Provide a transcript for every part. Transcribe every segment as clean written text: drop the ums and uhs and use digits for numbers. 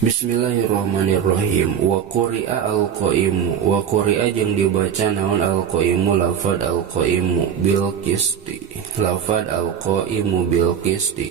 Bismillahirrahmanirrahim. Wa quri'a al-qaimu, wa quri'a jeung dibaca naon al-qaimu lafad al-qaimu bil qisti, lafad al-qaimu bil qisti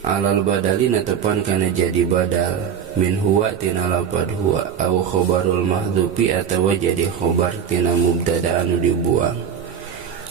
alal badali natepan kana jadi badal min huwa tina lafad huwa au khobarul mahdhufi atawa jadi khobar tina mubtada anu dibuang.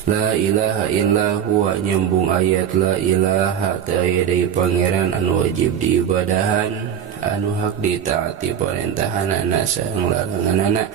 La ilaha illa huwa nyambung ayat la ilaha ta'aya dari pangeran anu wajib diibadahan anu hak ditaati parentahanana sareng laranganana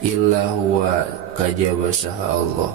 illa huwa kajaba saha Allah.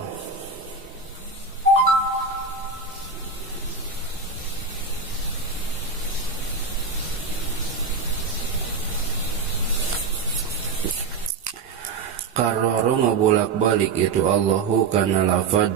Karoro ngabulak-balik itu Allahu kana lafad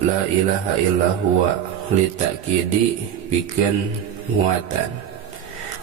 la ilaha illa huwa litakidi pikeun muatan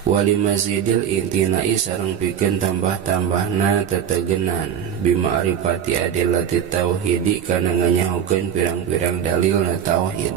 wali mazidil intinai sareng pikeun tambah-tambahna tetegenan bima'rifati adillati tauhidi kana nganyahokeun pirang-pirang dalilna tauhid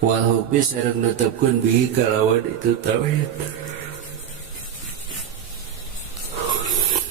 wal hukmi sareng netepkeun bihi kalawan itu tauhid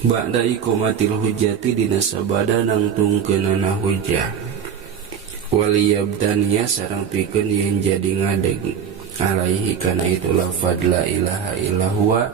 ba'da iqamatil hujjati dina sabada nangtungkeunana hujjah waliyabdaniya sareng pikeun yen jadi ngadeg alaihi kana itu lafad la ilaha illa huwa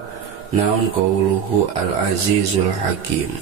naun qauluhu al-azizul hakim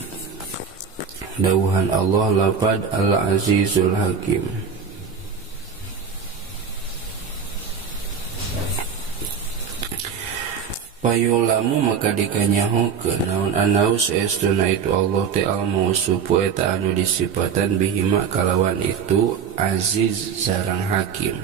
dawuhan Allah lafad al-azizul hakim. Payulamu maka dikanyahokeun naon anau saestuna itu Allah ta'ala mausufu eta anu disifatan bihima kalawan itu aziz sareng hakim.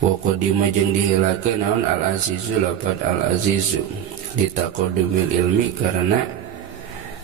Wa qadima jeung diheulakeun naon al-azizu lafad al-azizu litaqaddumil ilmi karena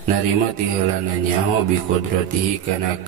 narima ti heulana nyaho bi qudratihi kana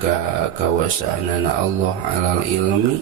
kawasaanana Allah alal ilmi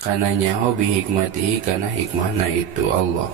kana nyaho bi hikmatihi kana hikmahna itu Allah.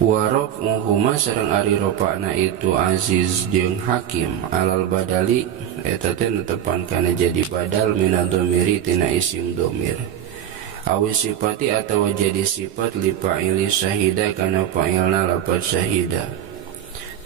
Warok muhuma sareng ari ropana itu aziz jeung hakim alal badali eta teh netepan kana jadi badal minad dhamiri tina isim dhamir awi sifati atawa jadi sifat li fa'ili syahida kana fa'ilna lafaz syahida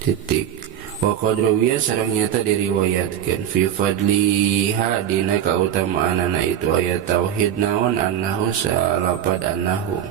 titik. Wa qadrawiyya sareng nyata diriwayatkeun fi fadliha dina kautamaanana itu ayat tauhid naon annahu salafad annahu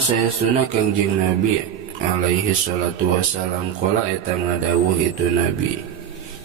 sayasuna kangjeng Nabi alaihi salatu wassalam qala eta ngadawuh itu Nabi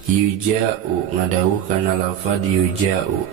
yuja'u ngadawuh kana lafad yuja'u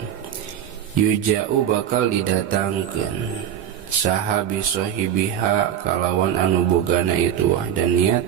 bakal didatangkeun sahabi sahibiha kalawan anu bogana itu wahdaniyat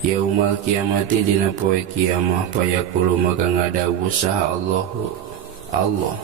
yaumal kiamati dina poe kiamah payaqulu maka ngadawuh saha Allah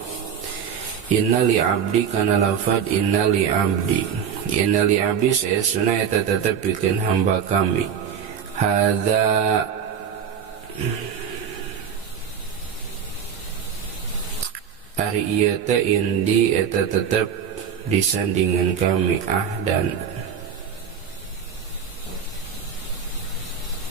inna li abdi kana lafad inna li abdi saestuna eta tetep pikeun hamba kami hadza ari ieu teh indi eta tetep disandingan kami dan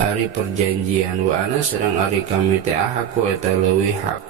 ari perjanjian wa ana sareng ari kami teh ahku eta leuwih hak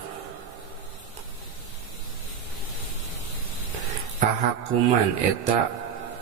ahakuman eta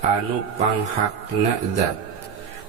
anu panghakna zat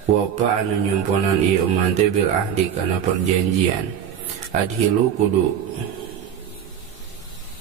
wapa anu nyumponan ieu man teh bil ahdi kana perjanjian adhilu kudu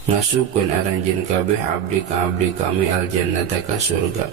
ngasupkeun aranjeun kabeh abdi ka abdi kami aljannata ka surga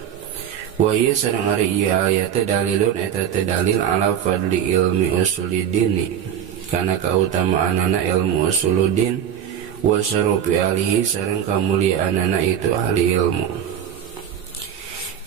wa ieu sareng ari ieu ayat teh dalilun eta teh dalil ala fadli ilmi usulidini kana kautamaanana ilmu usuluddin wa syarafi alihi sareng kamuliaanana itu ahli ilmu.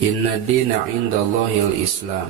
Inna dina indallahil islam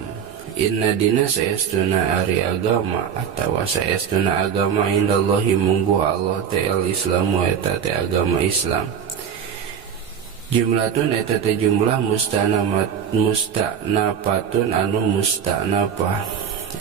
inna dina saestuna ari agama atawa saestuna agama indallahi munggu Allah ta'ala islamu eta teh agama Islam jumlatun eta teh jumlah mustanafatun anu mustanafah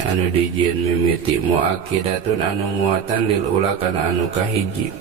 anu dijieun mimiti muakidatun anu nguatan lil ula kana anu kahiji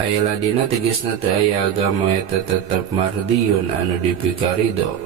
ayaladina tegasna teu aya agama eta tetep mardiyun anu dipikarido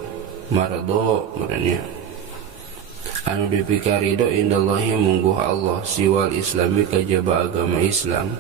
mardo muranya anu dipikarido indallahi mungguh Allah siwal islami kajaba agama Islam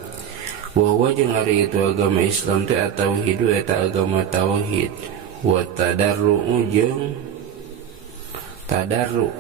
Wa jeung ari itu agama Islam teh at-tauhid eta agama tauhid, wa tadarru jeung tadarru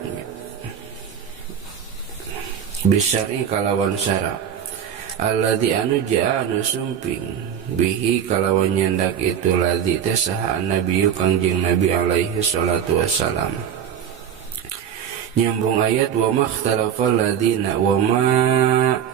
bisyari kalawan syara, alladzi anu jaa anu sumping bihi kalawan nyandak itu ladzi teh saha nabi kangjeng Nabi alaihi salatu wassalam. Nyambung ayat wa makhtalafal ladzina wa ma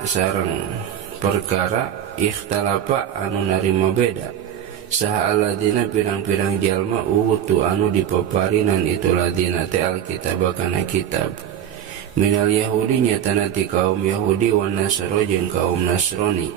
sareng perkara ikhtalafa anu narima beda saha alladzina pirang-pirang jalma utu anu dipaparinan itu ladzina teh alkitab kana kitab minal yahudi nyatana ti kaum Yahudi wa Nasra jeung kaum Nasrani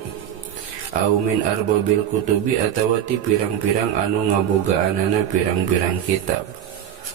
au min arbabil kutubi atawa ti pirang-pirang anu ngabogaanana pirang-pirang kitab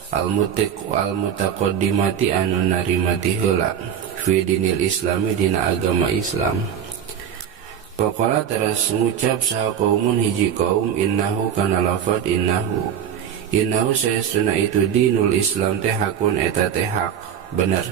al-mutaqaddimati anu narimati heula fi dinil islami dina agama Islam. Paqala teras ngucap saha kaumun hiji kaum innahu kana lafad innahu sayasuna itu dinul Islam teh hakun eta teh hak bener.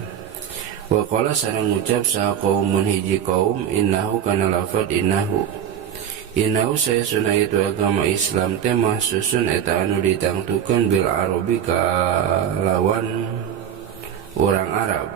Wa qala sareng ngucap saha kaumun hiji kaum innahu kana lafad innahu sayasuna itu agama Islam teh mahsusun eta anu ditangtukeun bil arabi kalawan orang Arab.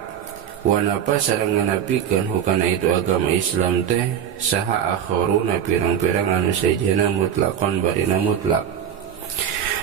Wanapa sareng nganapikeun hukana itu agama Islam teh saha akharuna pirang-pirang anu sajana mutlaqan barina mutlak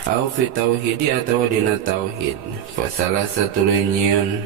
au fi tauhidi atawa dina tauhid fa salasatul nyiun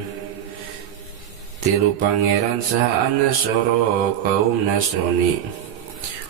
tilu pangeran saha Nasara kaum Nasrani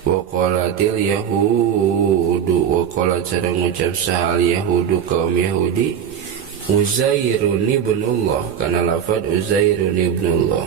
wa qalatil yahudu wa qalat sareng ngucap saha yahudu kaum Yahudi Uzairun ibnullah kana lafad Uzairun ibnullah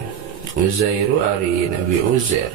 Uzairu ari Nabi Uzair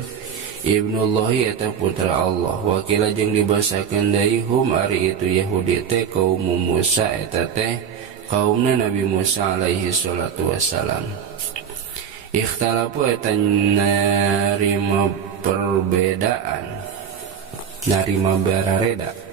ibnullah eta putra Allah wakila jeung dibasakeun deui hum ari itu Yahudi teh kaum Musa eta teh kaumna Nabi Musa alaihi salatu wassalam. Ikhtalafu eta narima perbedaan narima barareda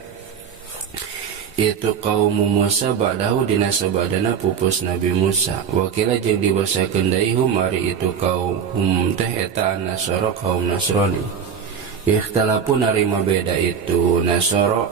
itu kaum Musa ba'dahu dina sabadana pupus Nabi Musa wakila jeung dibasakeun deui hum ari itu kaum teh eta Nasara kaum Nasrani. Ikhtalafu narima beda itu Nasara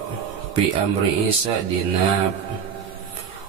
fi amri Isa dina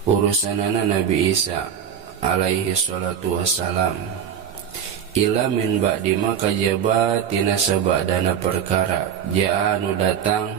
urusanana Nabi Isa alaihi salatu wassalam ila min ba'di ma kajabat tina sabadana perkara jaa anu datang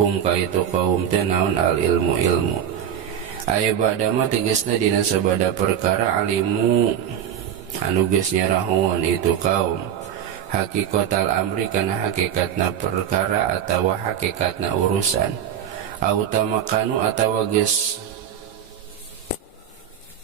hum ka itu kaum teh naon al ilmu aya ba'da ma tegasna dina sabada perkara alimu anu geus nyarahun itu kaum hakikatal amri kana hakikatna perkara atawa hakikatna urusan au tamakanu atawa geus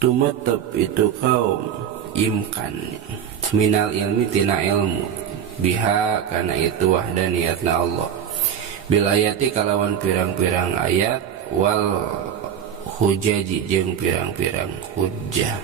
tumetep itu kaum imkan minal ilmi tina ilmu biha kana itu wahdaniyatna Allah bil ayati kalawan pirang-pirang ayat wal hujaji jeung pirang-pirang hujjah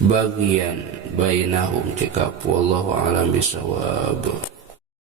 bagian bainahum cekap wallahu alam bisawab.